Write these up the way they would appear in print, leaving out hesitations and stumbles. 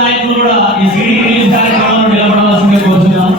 నాయకులు కూడా ఈ సిటీ రిలీజ్ కార్యక్రమంలో నిలబడవలసిందిగా కోరుతున్నాం.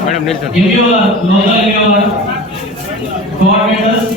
కోఆర్డినేటర్స్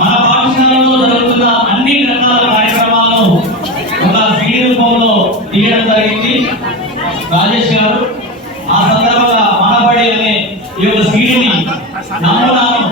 మన పాఠశాలలో జరుగుతున్న అన్ని రకాల కార్యక్రమాలను ఒక సిటీ రూపంలో తీయడం జరిగింది రాజేష్ గారు. ఆ సందర్భంగా మనబడి అనే ఈ యొక్క సీడీని నమూనాను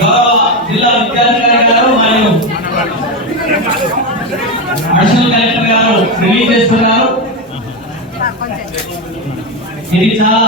గౌరవ జిల్లా విద్యాధికారి గారు మరియు అడిషనల్ కలెక్టర్ గారు రిలీజ్ చేస్తున్నారు. ఇది చాలా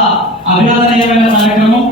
అభినందనీయమైన కార్యక్రమం.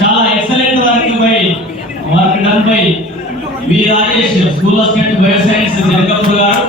చాలా excellent work done by V Rajesh, school of bioscience Janakpur గారు.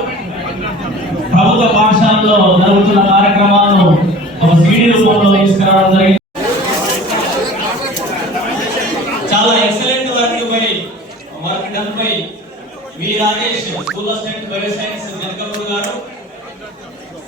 ప్రభుత్వ పాఠశాలలో జరుగుతున్న కార్యక్రమాలను ఒక సీడీ రూపంలో తీసుకురావడం జరిగింది. చాలా excellent work done by V Rajesh, school of bioscience Janakpur గారు.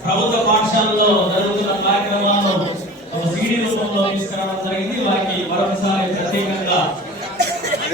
ప్రభుత్వ పాఠశాలలో జరుగుతున్న కార్యక్రమాలను ఒక సీడీ రూపంలో తీసుకురావడం జరిగింది. వారికి మరొకసారి ప్రత్యేకంగా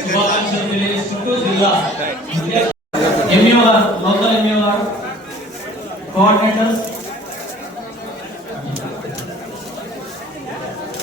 శుభాకాంక్షలు తెలియజేసుకుంటూ జిల్లా ఎంఈఓ గారు, లోకల్ ఎంఈఓ గారు, కోఆర్డినేటర్స్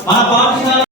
మన పాఠశాల